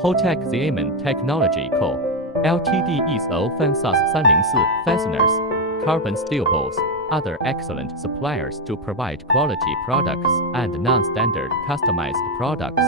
Hotek Xiamen Technology Co. Ltd ISO 34334 fasteners, carbon steel bolts, other excellent suppliers to provide quality products and non-standard customized products.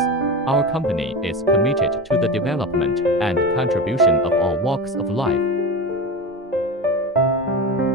Our company is committed to the development and contribution of all walks of life.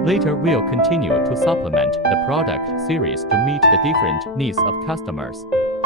Later we'll continue to supplement the product series to meet the different needs of customers.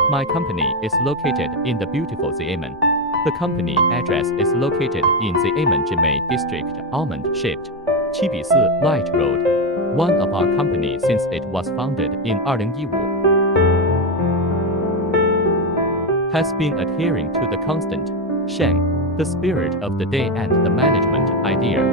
My company is located in the beautiful Xiamen. The company address is located in Xiamen Jimei District, almond-shaped, 7:4 Light Road. One of our company since it was founded in 2015. Has been adhering to the constant Sheng, the spirit of the day and the management idea,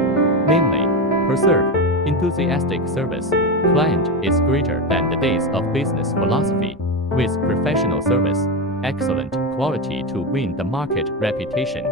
namely, preserve enthusiastic service. Client is greater than the days of business philosophy, with professional service, excellent quality to win the market reputation.